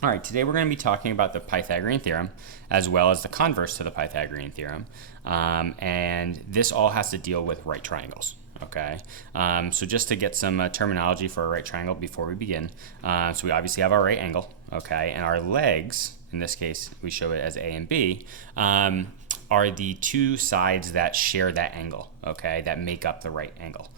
All right, today we're going to be talking about the Pythagorean Theorem as well as the converse to the Pythagorean Theorem. And this all has to deal with right triangles. Okay, so just to get some terminology for a right triangle before we begin. So we obviously have our right angle, okay, and our legs, in this case we show it as A and B, are the two sides that share that angle, okay, that make up the right angle.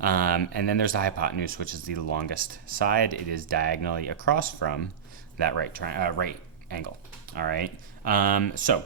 And then there's the hypotenuse, which is the longest side. It is diagonally across from that right angle. All right. So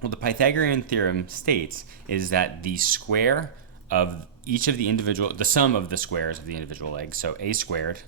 what the Pythagorean theorem states is that the square of each of the sum of the squares of the individual legs, so a squared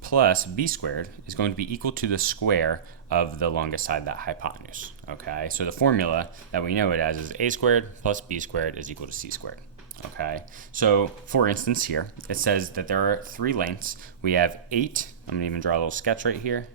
plus b squared, is going to be equal to the square of the longest side, that hypotenuse. Okay. So the formula that we know it as is a squared plus b squared is equal to c squared. Okay, so for instance here, it says that there are three lengths. We have 8, I'm going to even draw a little sketch right here.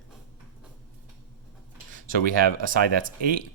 So we have a side that's 8,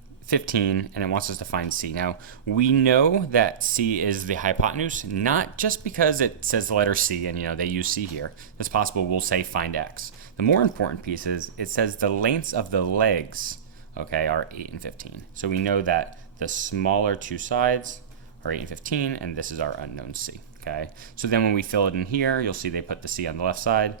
15, and it wants us to find c. Now, we know that c is the hypotenuse, not just because it says the letter c and they use c here. It's possible we'll say find x. The more important piece is it says the lengths of the legs, okay, are 8 and 15. So we know that the smaller two sides are 8 and 15, and this is our unknown c. Okay, so then when we fill it in here, you'll see they put the c on the left side.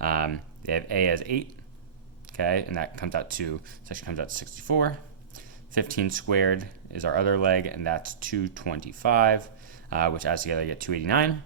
They have a as 8. Okay, and that comes out to 64. 15 squared is our other leg, and that's 225, which adds together you get 289.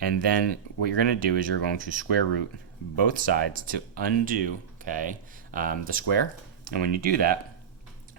And then what you're going to do is you're going to square root both sides to undo, okay, the square. And when you do that,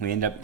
we end up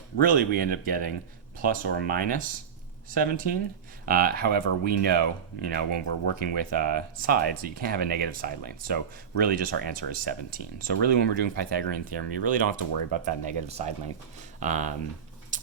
getting plus or minus 17. However, we know, when we're working with sides, that you can't have a negative side length. So really just our answer is 17. So really when we're doing Pythagorean theorem, you really don't have to worry about that negative side length.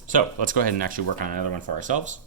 So let's go ahead and actually work on another one for ourselves.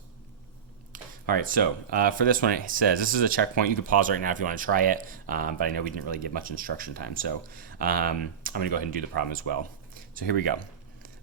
All right, so for this one, it says, this is a checkpoint. You can pause right now if you want to try it, but I know we didn't really give much instruction time. So I'm going to go ahead and do the problem as well. So here we go.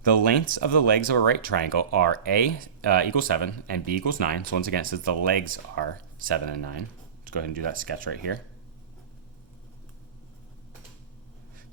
The lengths of the legs of a right triangle are A equals 7 and B equals 9. So once again, it says the legs are 7 and 9. Let's go ahead and do that sketch right here.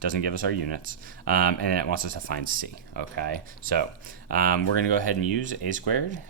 Doesn't give us our units. And then it wants us to find C. Okay, so we're going to go ahead and use A squared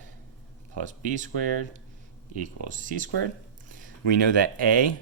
plus B squared equals C squared. We know that A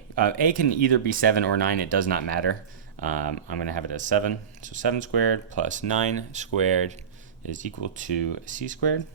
can either be 7 or 9. It does not matter. I'm going to have it as 7. So 7 squared plus 9 squared is equal to c squared.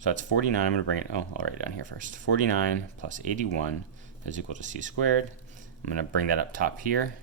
So that's 49. I'm going to bring it, I'll write it down here first. 49 plus 81 is equal to c squared. I'm going to bring that up top here.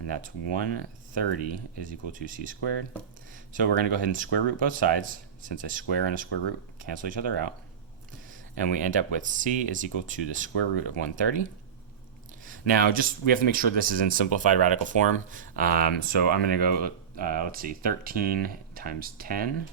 And that's 130 is equal to c squared. So we're going to go ahead and square root both sides, since a square and a square root cancel each other out. And we end up with c is equal to the square root of 130. Now, we have to make sure this is in simplified radical form. So I'm going to go, let's see, 13 times 10,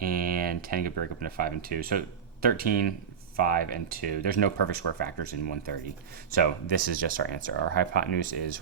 and 10 could break up into 5 and 2. So 13, 5, and 2. There's no perfect square factors in 130. So this is just our answer. Our hypotenuse is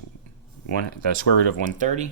the square root of 130.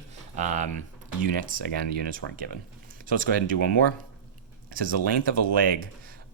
Units, again, the units weren't given. So let's go ahead and do one more. It says the length of a leg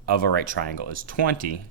of a right triangle is 20.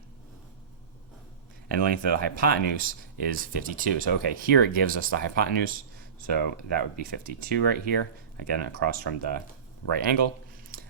And the length of the hypotenuse is 52. So, okay, here it gives us the hypotenuse. So that would be 52 right here, again, across from the right angle.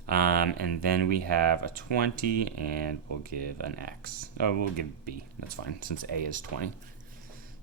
And then we have a 20, and we'll give an x. Oh, we'll give b. That's fine, since a is 20.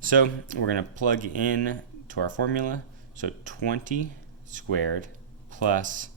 So we're going to plug in to our formula. So 20 squared plus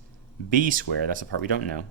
b squared, that's the part we don't know,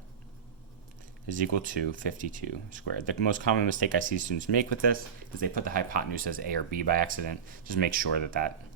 is equal to 52 squared. The most common mistake I see students make with this is they put the hypotenuse as a or b by accident. Just make sure that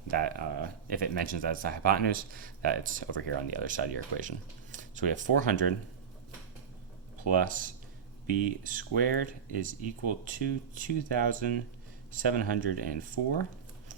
if it mentions that it's the hypotenuse, that it's over here on the other side of your equation. So we have 400 plus b squared is equal to 2,704.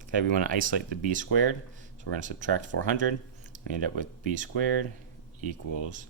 Okay, we want to isolate the b squared, so we're going to subtract 400. We end up with b squared equals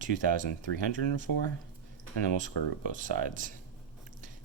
2,304. And then we'll square root both sides.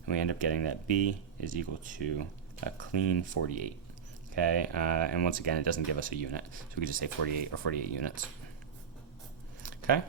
And we end up getting that b is equal to a clean 48. Okay, and once again, it doesn't give us a unit. So we could just say 48 or 48 units. Okay,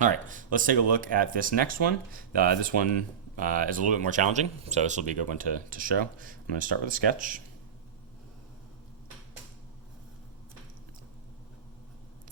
all right, let's take a look at this next one. This one is a little bit more challenging, so this will be a good one to show. I'm going to start with a sketch.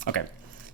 Okay,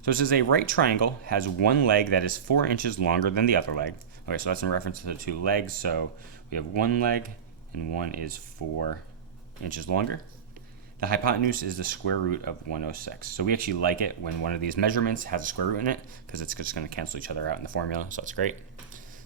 so it says a right triangle has one leg that is 4 inches longer than the other leg. Okay, so that's in reference to the two legs. So we have one leg and one is 4 inches longer. The hypotenuse is the square root of 106. So we actually like it when one of these measurements has a square root in it because it's just going to cancel each other out in the formula, so that's great.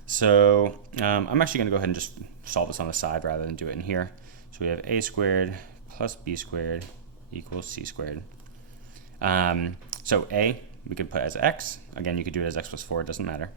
So I'm actually going to go ahead and just solve this on the side rather than do it in here. So we have a squared plus b squared equals c squared. So a we could put as x. Again, you could do it as x plus 4, it doesn't matter.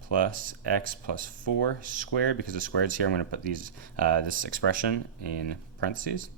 Plus x plus 4 squared, because the squared's here, I'm going to put these this expression in parentheses.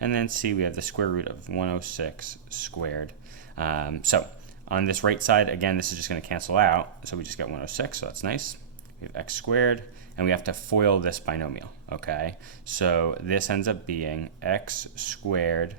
And then c, we have the square root of 106 squared. So on this right side, again, this is just going to cancel out. So we just get 106, so that's nice. We have x squared, and we have to FOIL this binomial, okay? So this ends up being x squared.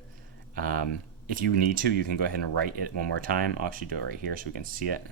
If you need to, you can go ahead and write it one more time. I'll actually do it right here so we can see it.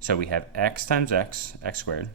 So we have x times x, x squared,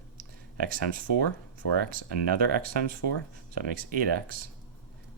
x times 4, 4x, another x times 4, so that makes 8x,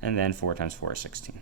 and then 4 times 4 is 16.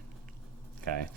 Okay,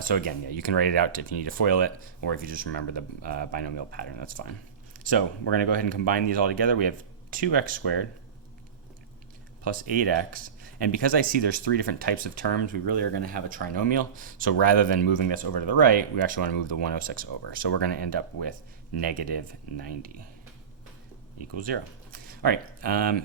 so again, yeah, you can write it out if you need to FOIL it, or if you just remember the binomial pattern, that's fine. So we're going to go ahead and combine these all together. We have 2x squared plus 8x, and because I see there's 3 different types of terms, we really are going to have a trinomial. So rather than moving this over to the right, we actually want to move the 106 over. So we're going to end up with negative 90 equals 0. All right,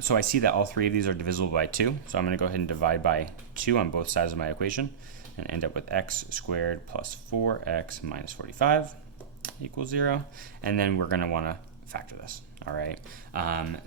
so I see that all 3 of these are divisible by 2. So I'm going to go ahead and divide by 2 on both sides of my equation and end up with x squared plus 4x minus 45 equals 0. And then we're going to want to factor this. All right, I'm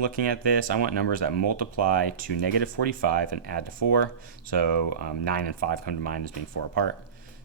looking at this. I want numbers that multiply to negative 45 and add to 4. So 9 and 5 come to mind as being 4 apart.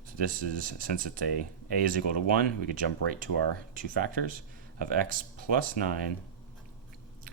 So this is, since it's a is equal to 1, we could jump right to our 2 factors of x plus 9,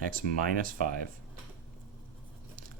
x minus 5.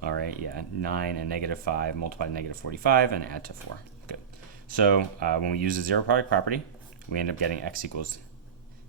All right, yeah, 9 and negative 5 multiply to negative 45 and add to 4. Good. So when we use the zero product property, we end up getting x equals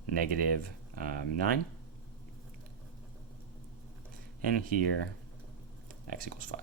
negative 9. And here, x equals 5.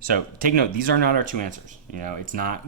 So take note, these are not our 2 answers. You know, it's not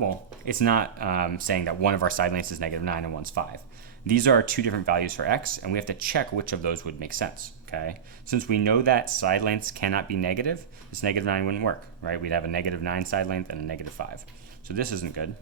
saying that one of our side lengths is negative 9 and one's 5. These are our 2 different values for x, and we have to check which of those would make sense, okay? Since we know that side lengths cannot be negative, this negative 9 wouldn't work, right? We'd have a negative 9 side length and a negative 5. So this isn't good.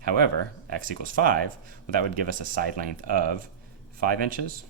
However, x equals 5, well, that would give us a side length of 5 inches,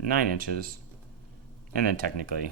9 inches, and then technically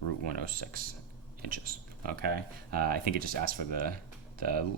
root 106 inches, okay? I think it just asked for the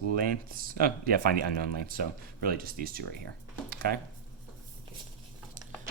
lengths. Oh, yeah, find the unknown length. So really just these 2 right here, okay?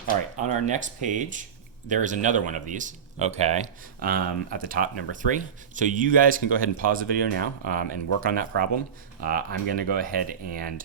All right, on our next page, there is another one of these, okay, at the top, number 3. So you guys can go ahead and pause the video now and work on that problem. I'm going to go ahead and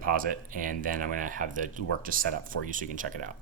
pause it, and then I'm going to have the work just set up for you so you can check it out.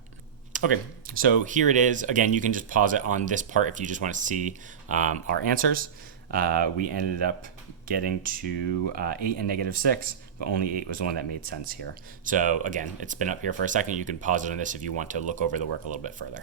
Okay, so here it is. Again, you can just pause it on this part if you just want to see our answers. We ended up getting to 8 and negative 6, but only 8 was the one that made sense here. So again, it's been up here for a second. You can pause it on this if you want to look over the work a little bit further.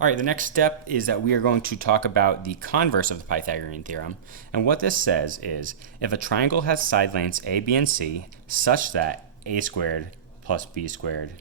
All right, the next step is that we are going to talk about the converse of the Pythagorean theorem. And what this says is, if a triangle has side lengths a, b, and c such that a squared plus b squared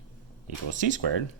equals c squared,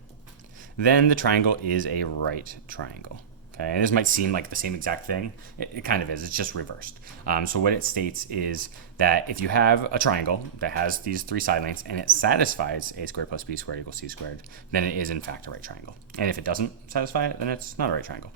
then the triangle is a right triangle. Okay, and this might seem like the same exact thing. It kind of is. It's just reversed. So what it states is that if you have a triangle that has these 3 side lengths and it satisfies a squared plus b squared equals c squared, then it is in fact a right triangle. And if it doesn't satisfy it, then it's not a right triangle.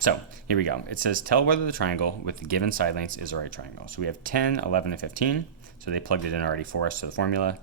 So here we go. It says, tell whether the triangle with the given side lengths is a right triangle. So we have 10, 11, and 15. So they plugged it in already for us to the formula.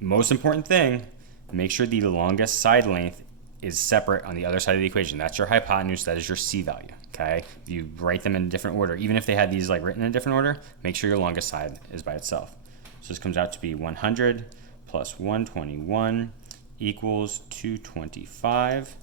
Most important thing, make sure the longest side length is separate on the other side of the equation. That's your hypotenuse, that is your C value, okay? If you write them in a different order, even if they had these like written in a different order, make sure your longest side is by itself. So this comes out to be 100 plus 121 equals 225.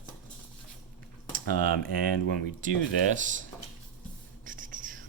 And when we do this,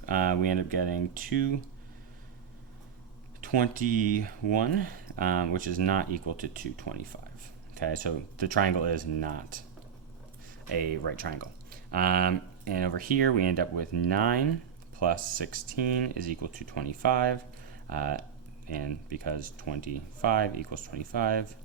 we end up getting 221, which is not equal to 225. Okay, so the triangle is not a right triangle. And over here, we end up with 9 plus 16 is equal to 25. And because 25 equals 25,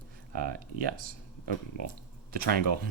yes. Oh, well, the triangle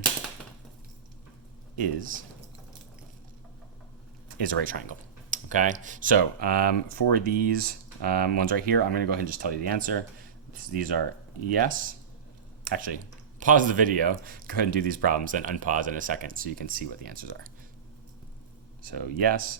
is a right triangle. Okay, so for these ones right here, I'm going to go ahead and just tell you the answer. These are yes. Actually, pause the video, go ahead and do these problems, then unpause in a second so you can see what the answers are. So yes,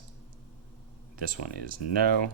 this one is no,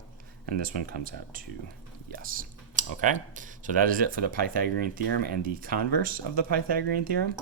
and this one comes out to yes. Okay, so that is it for the Pythagorean theorem and the converse of the Pythagorean theorem.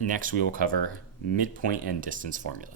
Next, we will cover midpoint and distance formula.